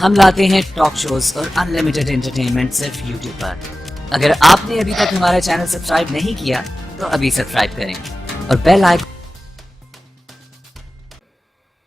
हम लाते हैं talk shows और अनलिमिटेड एंटरटेनमेंट सिर्फ यूट्यूब पर। अगर आपने अभी तक हमारा चैनल सब्सक्राइब नहीं किया तो अभी सब्सक्राइब करें और बेल आइकन।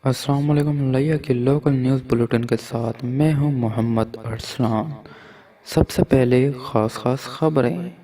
अस्सलाम वालेकुम। लैया की लोकल न्यूज़ बुलेटिन के साथ मैं हूं मोहम्मद अरसलान। सबसे पहले ख़ास खबरें।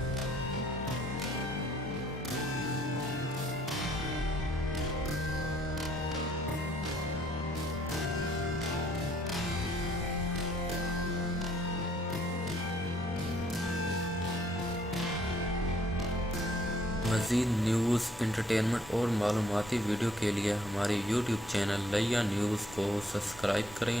मज़ीद न्यूज़, इंटरटेनमेंट और मालूमाती वीडियो के लिए हमारे यूट्यूब चैनल लैया न्यूज़ को सब्सक्राइब करें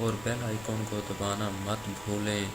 और बेल आइकॉन को दबाना मत भूलें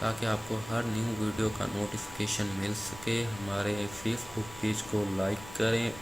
ताकि आपको हर न्यू वीडियो का नोटिफिकेशन मिल सके। हमारे फेसबुक पेज को लाइक करें,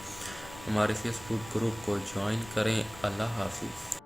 हमारे फेसबुक ग्रुप को ज्वाइन करें। अल्लाह हाफिज़।